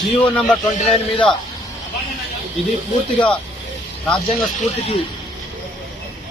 GO number 29 మీద ఇది పూర్తిగా రాజ్యాంగ స్ఫూర్తికి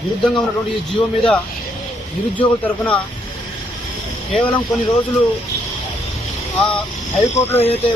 విరుద్ధంగా ఉన్నటువంటి ఈ జియో మీద నిరుద్యోగుల తరఫున కేవలం కొన్ని రోజులు ఆ హైకోర్టులో ఏదైతే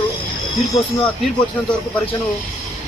తీర్పు వస్తుందో ఆ తీర్పు వచ్చినంత వరకు పరీక్షను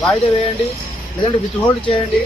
వాయిదా వేయండి, లేదంటే విత్ హోల్డ్ చేయండి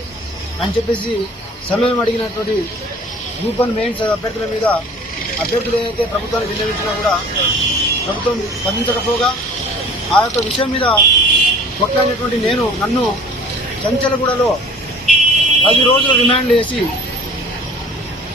అని చెప్పేసి సమయం అడిగినటువంటి గ్రూప్ 1 మెయిన్స్ అభ్యర్థుల మీద అభ్యర్థులు ఏదైతే ప్రభుత్వాన్ని విన్నవించినా కూడా ప్రభుత్వం స్పందించకపోగా ఆ యొక్క విషయం మీద కొట్లాడినటువంటి నన్ను చంచలగూడలో 10 రోజులు రిమాండ్ చేసి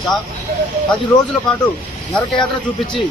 10 రోజుల పాటు నరకయాత్ర చూపించి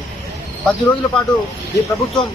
10 రోజుల పాటు ఈ ప్రభుత్వం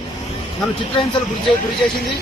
నన్ను చిత్రహింసలు గురి చేసింది.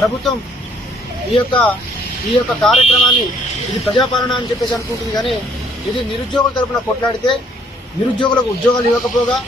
ప్రభుత్వం ఈ యొక్క కార్యక్రమాన్ని ఇది ప్రజాపాలన అని చెప్పేసి అనుకుంటుంది, కానీ ఇది నిరుద్యోగుల తరఫున కొట్లాడితే నిరుద్యోగులకు ఉద్యోగాలు ఇవ్వకపోగా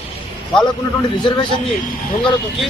వాళ్ళకు ఉన్నటువంటి రిజర్వేషన్ని దొంగలు తొక్కి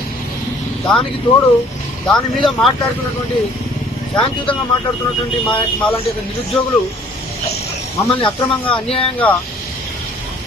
దానికి తోడు దాని మీద మాట్లాడుతున్నటువంటి శాంతియుతంగా మాట్లాడుతున్నటువంటి మాలాంటి నిరుద్యోగులు మమ్మల్ని అక్రమంగా అన్యాయంగా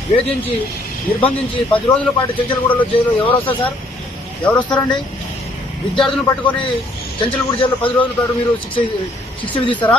వేధించి నిర్బంధించి 10 రోజుల పాటు చెంచలగూడలో జైలు ఎవరు వస్తారు సార్? ఎవరు వస్తారండి? విద్యార్థులను పట్టుకొని చెంచలగూడ జైల్లో 10 రోజుల పాటు మీరు శిక్ష విధిస్తారా?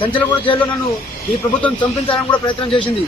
చెంచలగూడ జైల్లో నన్ను ఈ ప్రభుత్వం చంపించాలని కూడా ప్రయత్నం చేసింది.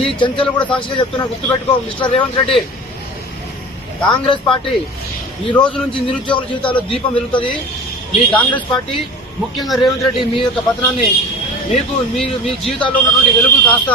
ఈ చెంచలగూడ సాక్షిగా చెప్తున్నా, గుర్తుపెట్టుకో మిస్టర్ రేవంత్ రెడ్డి, కాంగ్రెస్ పార్టీ ఈ రోజు నుంచి నిరుద్యోగుల జీవితాల్లో దీపం వెలుగుతుంది. మీ కాంగ్రెస్ పార్టీ ముఖ్యంగా రేవంత్ రెడ్డి మీ యొక్క పతనాన్ని మీ జీవితాల్లో ఉన్నటువంటి వెలుగు కాస్త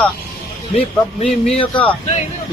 మీ యొక్క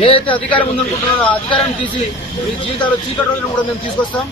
ఏదైతే అధికారం ఉందనుకుంటున్నారో ఆ అధికారాన్ని తీసి మీ జీవితాల్లో చీకటి రోజులను కూడా మేము తీసుకొస్తాం.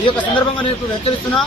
ఈ యొక్క సందర్భంగా నేను హెచ్చరిస్తున్నా,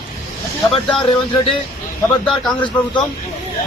ఖబర్దార్ రేవంత్ రెడ్డి, ఖబర్దార్ కాంగ్రెస్ ప్రభుత్వం.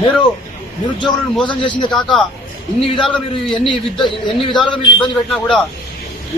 మీరు నిరుద్యోగులను మోసం చేసింది కాక ఎన్ని విధాలుగా మీరు ఇబ్బంది పెట్టినా కూడా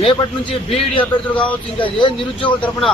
రేపటి నుంచి బీఈడీ అభ్యర్థులు కావచ్చు, ఇంకా ఏ నిరుద్యోగుల తరఫున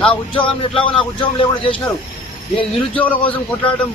నా ఉద్యోగం ఎట్లాగో నాకు ఉద్యోగం లేకుండా చేసినారు. ఈ నిరుద్యోగుల కోసం కొట్లాడడం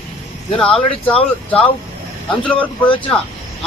నేను ఆల్రెడీ చావు అంచుల వరకు పోయొచ్చిన,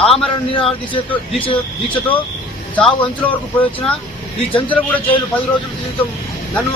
ఆమరణ నిరాహార దీక్షతో చావు అంచుల వరకు పోయొచ్చిన. ఈ చెంచలగూడ జైలు 10 రోజుల జీవితం నన్ను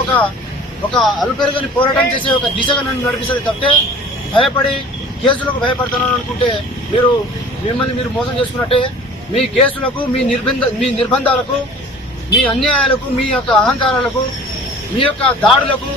ఒక అలుపెరుగని పోరాటం చేసే ఒక దిశగా నన్ను నడిపిస్తుంది తప్పితే భయపడి కేసులకు భయపడతానని అనుకుంటే మిమ్మల్ని మీరు మోసం చేసుకున్నట్టే. మీ కేసులకు, మీ నిర్బంధాలకు, మీ అన్యాయాలకు, మీ యొక్క అహంకారాలకు, మీ యొక్క దాడులకు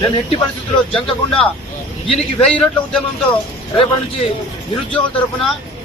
నేను ఎట్టి పరిస్థితుల్లో జంకకుండా దీనికి 1000 రెట్ల ఉద్యమంతో రేపటి నుంచి నిరుద్యోగుల తరఫున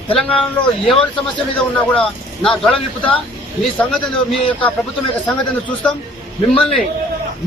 తెలంగాణలో ఎవరి సమస్య మీద ఉన్నా కూడా నా గళం నింపుతా. మీ సంగతి, మీ యొక్క ప్రభుత్వం యొక్క సంగతి చూస్తాం.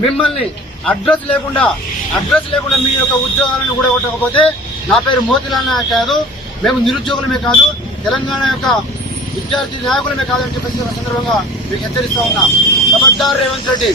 మిమ్మల్ని అడ్రస్ లేకుండా మీ యొక్క ఉద్యోగాలను కూడా కొట్టకపోతే నా పేరు మోతిలాల్ నాయక్ కాదు, మేము నిరుద్యోగులమే కాదు, తెలంగాణ యొక్క విద్యార్థి నాయకులమే కాదని చెప్పేసి సందర్భంగా మీకు హెచ్చరిస్తా ఉన్నా. ఖబర్దార్ రేవంత్ రెడ్డి,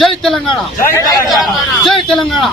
జై తెలంగాణ, జై తెలంగాణ,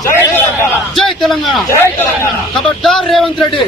జై తెలంగాణ. ఖబర్దార్ రేవంత్ రెడ్డి,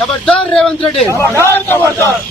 ఖబర్దార్ రేవంత్ రెడ్డి.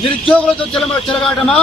నిరుద్యోగులతో చెలగాటమా?